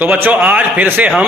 तो बच्चों आज फिर से हम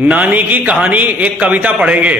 नानी की कहानी एक कविता पढ़ेंगे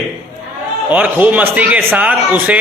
और खूब मस्ती के साथ उसे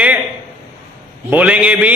बोलेंगे भी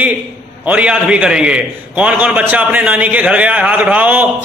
और याद भी करेंगे। कौन कौन बच्चा अपने नानी के घर गया है, हाथ उठाओ।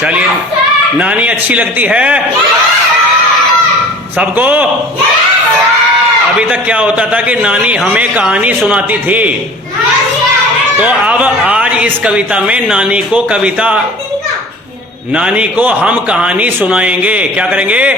चलिए, नानी अच्छी लगती है सबको? अभी तक क्या होता था कि नानी हमें कहानी सुनाती थी, तो अब आज इस कविता में नानी को हम कहानी सुनाएंगे। क्या करेंगे?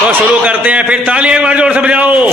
तो शुरू करते हैं। फिर ताली एक बार जोर से बजाओ।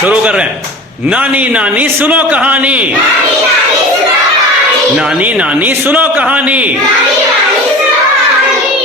शुरू कर रहे हैं। नानी नानी सुनो कहानी, नानी नानी सुनो कहानी।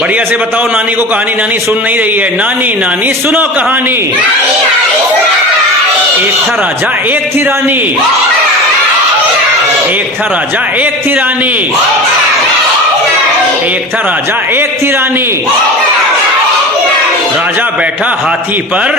बढ़िया से बताओ, नानी को कहानी नानी सुन नहीं रही है। नानी नानी सुनो कहानी। एक था राजा एक थी रानी, एक था राजा एक थी रानी, एक था राजा एक थी रानी। राजा बैठा हाथी पर,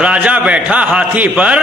राजा बैठा हाथी पर,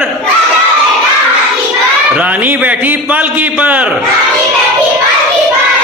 रानी बैठी पालकी पर,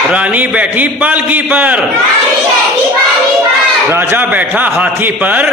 रानी बैठी पालकी पर। राजा बैठा हाथी पर,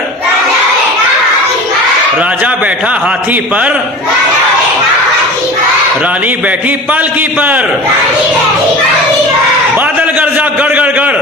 राजा बैठा हाथी पर, रानी बैठी पालकी पर। बादल गरजा गड़ गड़ गड़,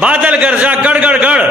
बादल गरजा गड़ गड़ गड़।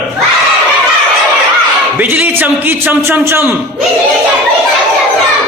बिजली चमकी चम चम चम,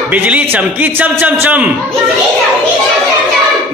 बिजली चमकी चम चम चम।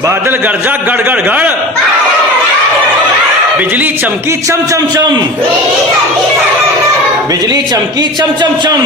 बादल गरजा गड़ गड़ गड़, बिजली चमकी चम चम चम, बिजली चमकी चम चम चम।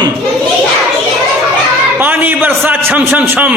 पानी बरसा छम छम छम,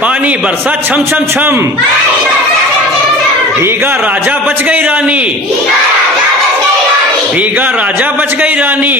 पानी बरसा छम छम छम। भीगा राजा बच गई रानी, भीगा राजा बच गई रानी।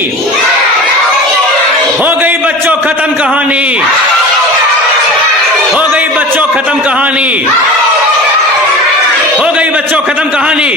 हो गई बच्चों खत्म कहानी, हो गई बच्चों खत्म कहानी, हो गई बच्चों खत्म कहानी।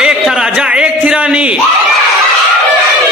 एक था राजा एक थी रानी,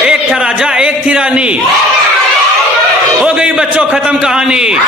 एक था राजा एक थी रानी। हो गई बच्चों खत्म कहानी।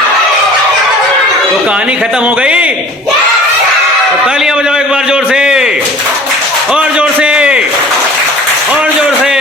तो कहानी खत्म हो गई। तो तालियां बजाओ एक बार जोर से, और जोर से, और जोर से।